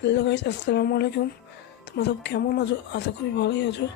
Hello guys, আসসালামু আলাইকুম। তোমরা সব কেমন আছো? আশা করি ভালোই আছো।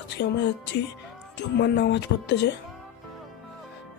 আজকে আমরা যাচ্ছি জুম্মার নামাজ পড়তেছে।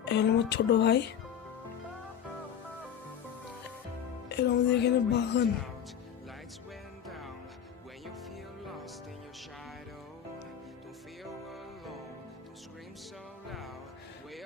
এখন আমার ছোট ভাই, এর আমাদের এখানে বাগান।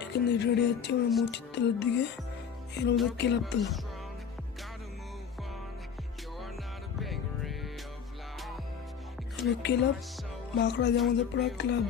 এখানে রেডি যাচ্ছি আমরা মসজিদ তলার দিকে। এখানে আমাদের ক্লাব তলা, ক্লাব বাঁকড়া যে আমাদের পুরো ক্লাব।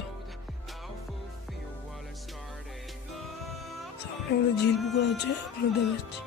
সামনে আমাদের ঝিল পুকুর আছে, আপনারা দেখাচ্ছি।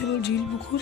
এলো ঝিল পুকুর,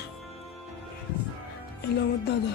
এলো আমার দাদা।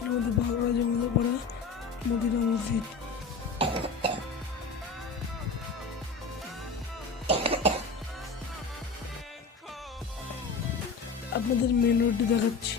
এর মধ্যে বাঁকড়া যে আমাদের পড়া মদিনা মসজিদ। আপনাদের মেন রোডে দেখাচ্ছি।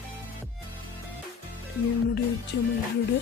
মেন রোডে হচ্ছে মেন রোডে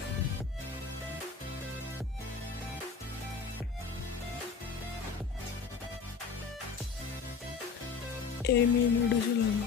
এই মেন রোডে চলে গেল।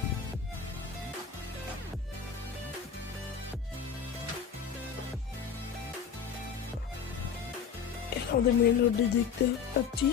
আমাদের মেন রোডে দেখতে পাচ্ছি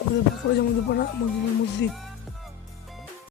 আমাদের বাঁকুড়া জামাতে পাড়া মসজিদ।